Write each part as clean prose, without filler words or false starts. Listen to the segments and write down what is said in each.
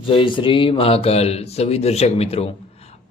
जय श्री महाकाल सभी दर्शक मित्रों।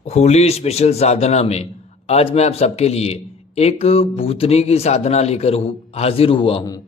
होली स्पेशल साधना में आज मैं आप सबके लिए एक भूतनी की साधना लेकर हाजिर हुआ हूँ।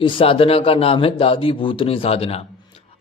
इस साधना का नाम है दादी भूतनी साधना।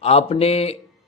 आपने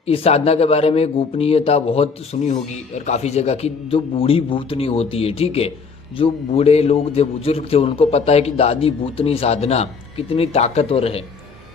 इस साधना के बारे में गोपनीयता बहुत सुनी होगी और काफ़ी जगह की। जो बूढ़ी भूतनी होती है, ठीक है, जो बूढ़े लोग जो बुजुर्ग थे उनको पता है कि दादी भूतनी साधना कितनी ताकतवर है,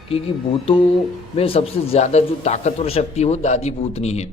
क्योंकि भूतों में सबसे ज़्यादा जो ताकतवर शक्ति है वो दादी भूतनी है।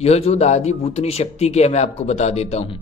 यह जो दादी भूतनी शक्ति के मैं आपको बता देता हूँ।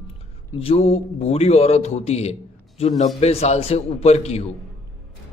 जो बूढ़ी औरत होती है, जो 90 साल से ऊपर की हो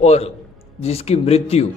और जिसकी मृत्यु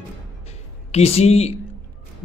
किसी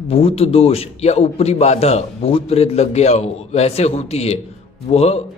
भूत दोष या ऊपरी बाधा भूत प्रेत लग गया हो वैसे होती है, वह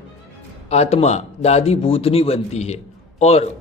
आत्मा दादी भूतनी बनती है। और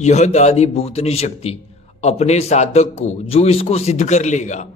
यह दादी भूतनी शक्ति अपने साधक को, जो इसको सिद्ध कर लेगा,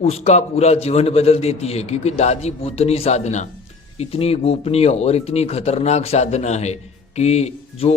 उसका पूरा जीवन बदल देती है। क्योंकि दादी भूतनी साधना इतनी गोपनीय और इतनी खतरनाक साधना है कि जो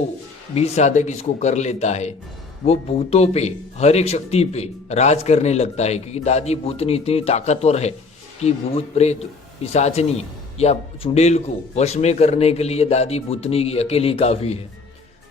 भी साधक इसको कर लेता है वो भूतों पे, हर एक शक्ति पे राज करने लगता है। क्योंकि दादी भूतनी इतनी ताकतवर है कि भूत प्रेत पिशाचनी या चुड़ैल को वश में करने के लिए दादी भूतनी की अकेली काफ़ी है।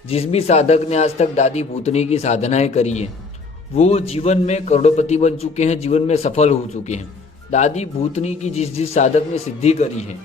जिस भी साधक ने आज तक दादी भूतनी की साधनाएं करी हैं वो जीवन में करोड़पति बन चुके हैं, जीवन में सफल हो चुके हैं। दादी भूतनी की जिस जिस साधक ने सिद्धि करी है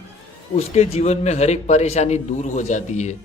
उसके जीवन में हर एक परेशानी दूर हो जाती है।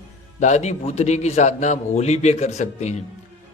दादी भूतनी की साधना आप होली पे कर सकते हैं।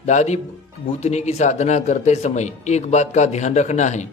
दादी भूतनी की साधना करते समय एक बात का ध्यान रखना है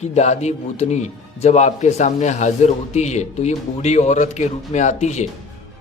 कि दादी भूतनी जब आपके सामने हाजिर होती है तो ये बूढ़ी औरत के रूप में आती है।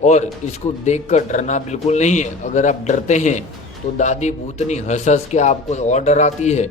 और इसको देखकर डरना बिल्कुल नहीं है। अगर आप डरते हैं तो दादी भूतनी हंस हंस के आपको और डराती है,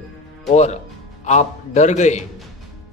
और आप डर गए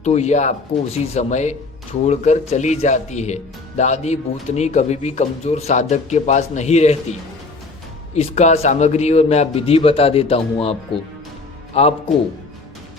तो यह आपको उसी समय छोड़कर चली जाती है। दादी भूतनी कभी भी कमजोर साधक के पास नहीं रहती। इसका सामग्री और मैं विधि बता देता हूँ आपको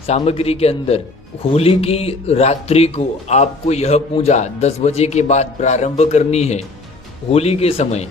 सामग्री के अंदर होली की रात्रि को आपको यह पूजा 10 बजे के बाद प्रारंभ करनी है। होली के समय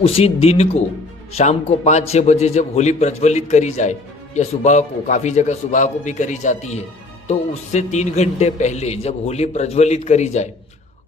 उसी दिन को शाम को 5-6 बजे जब होली प्रज्वलित करी जाए, या सुबह को, काफ़ी जगह सुबह को भी करी जाती है, तो उससे 3 घंटे पहले जब होली प्रज्वलित करी जाए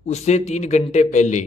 उससे 3 घंटे पहले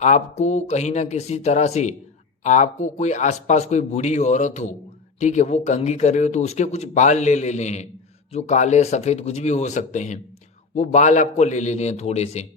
आपको कहीं ना किसी तरह से, आपको कोई आसपास कोई बूढ़ी औरत हो, ठीक है, वो कंघी कर रही हो तो उसके कुछ बाल ले लेने हैं, जो काले सफ़ेद कुछ भी हो सकते हैं। वो बाल आपको ले लेने हैं थोड़े से।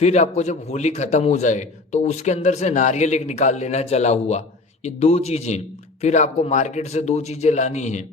फिर आपको जब होली ख़त्म हो जाए तो उसके अंदर से नारियल एक निकाल लेना है जला हुआ। ये 2 चीज़ें। फिर आपको मार्केट से 2 चीज़ें लानी हैं।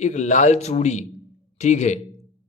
एक लाल चूड़ी, ठीक है,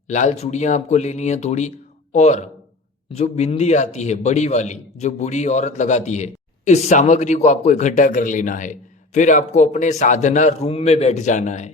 लाल चूड़ियाँ आपको लेनी है थोड़ी, और जो बिंदी आती है बड़ी वाली जो बूढ़ी औरत लगाती है, इस सामग्री को आपको इकट्ठा कर लेना है। फिर आपको अपने साधना रूम में बैठ जाना है।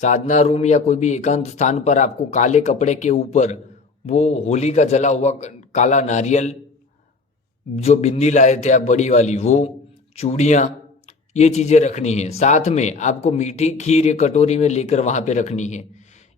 साधना रूम या कोई भी एकांत स्थान पर आपको काले कपड़े के ऊपर वो होली का जला हुआ काला नारियल, जो बिंदी लाए थे आप बड़ी वाली, वो चूड़ियाँ, ये चीज़ें रखनी है। साथ में आपको मीठी खीर एक कटोरी में लेकर वहाँ पे रखनी है।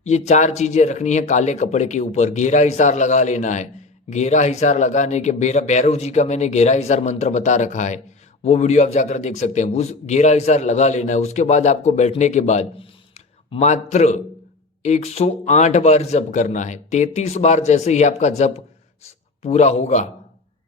ये 4 चीज़ें रखनी है काले कपड़े के ऊपर। घेरा हिसार लगा लेना है। घेरा हिसार लगाने के भैरव जी का मैंने घेरा हिसार मंत्र बता रखा है, वो वीडियो आप जाकर देख सकते हैं। उस घेरा हिसार लगा लेना है। उसके बाद आपको बैठने के बाद मात्र 108 बार जप करना है। 33 बार जैसे ही आपका जप पूरा होगा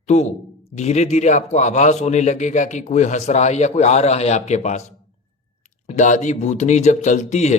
तो धीरे धीरे आपको आभास होने लगेगा कि कोई हंस रहा है या कोई आ रहा है आपके पास। दादी भूतनी जब चलती है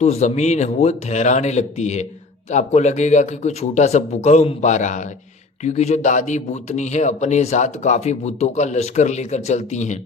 तो जमीन वो ठहराने लगती है। तो आपको लगेगा कि कोई छोटा सा भूकंप आ रहा है, क्योंकि जो दादी भूतनी है अपने साथ काफ़ी भूतों का लश्कर लेकर चलती हैं।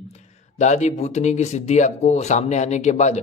दादी भूतनी की सिद्धि आपको सामने आने के बाद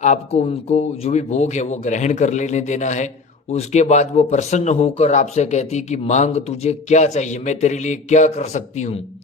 आपको उनको जो भी भोग है वो ग्रहण कर लेने देना है। उसके बाद वो प्रसन्न होकर आपसे कहती कि मांग, तुझे क्या चाहिए, मैं तेरे लिए क्या कर सकती हूँ।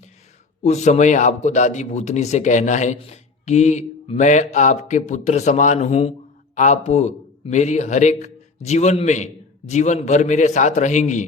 उस समय आपको दादी भूतनी से कहना है कि मैं आपके पुत्र समान हूँ, आप मेरी हर एक जीवन में जीवन भर मेरे साथ रहेंगी,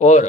और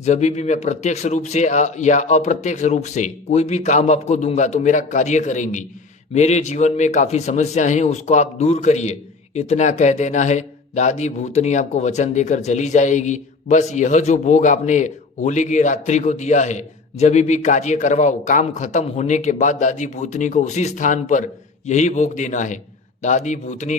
जब भी मैं प्रत्यक्ष रूप से या अप्रत्यक्ष रूप से कोई भी काम आपको दूंगा तो मेरा कार्य करेंगी। मेरे जीवन में काफ़ी समस्याएं हैं, उसको आप दूर करिए, इतना कह देना है। दादी भूतनी आपको वचन देकर चली जाएगी। बस यह जो भोग आपने होली की रात्रि को दिया है, जब भी कार्य करवाओ, काम खत्म होने के बाद दादी भूतनी को उसी स्थान पर यही भोग देना है। दादी भूतनी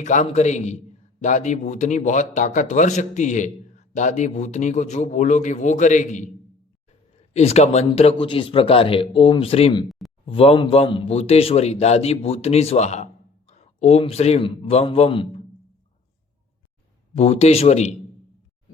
काम करेगी। दादी भूतनी बहुत ताकतवर शक्ति है। दादी भूतनी को जो बोलोगे वो करेगी। इसका मंत्र कुछ इस प्रकार है, ओम श्रीम वम वम भूतेश्वरी दादी भूतनी स्वाहा। ओम श्रीम वम वम भूतेश्वरी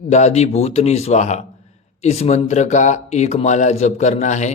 दादी भूतनी स्वाहा। इस मंत्र का एक माला जप करना है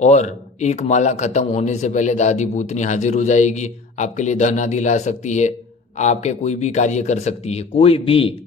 और एक माला खत्म होने से पहले दादी भूतनी हाजिर हो जाएगी। आपके लिए धन आदि ला सकती है, आपके कोई भी कार्य कर सकती है। कोई भी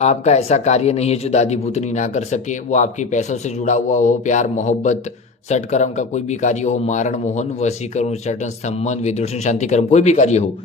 आपका ऐसा कार्य नहीं है जो दादी भूतनी ना कर सके, वो आपके पैसों से जुड़ा हुआ हो, प्यार मोहब्बत सटकर्म का कोई भी कार्य हो, मारण मोहन वशीकरण उच्चाटन संबंध विदूषण शांति कर्म कोई भी कार्य हो।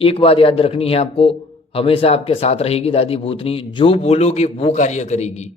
एक बात याद रखनी है आपको, हमेशा आपके साथ रहेगी दादी भूतनी, जो बोलोगे वो कार्य करेगी।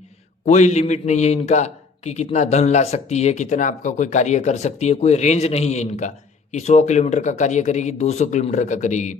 कोई लिमिट नहीं है इनका कि कितना धन ला सकती है, कितना आपका कोई कार्य कर सकती है, कोई रेंज नहीं है इनका कि 100 किलोमीटर का कार्य करेगी, 200 किलोमीटर का करेगी।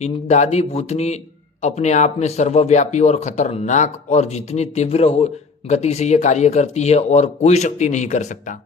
इन दादी भूतनी अपने आप में सर्वव्यापी और खतरनाक और जितनी तीव्र हो गति से ये कार्य करती है और कोई शक्ति नहीं कर सकता।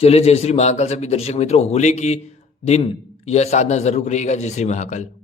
चलिए, जय श्री महाकाल। सभी दर्शक मित्रों, होली की दिन यह साधना जरूर करिएगा। जय श्री महाकाल।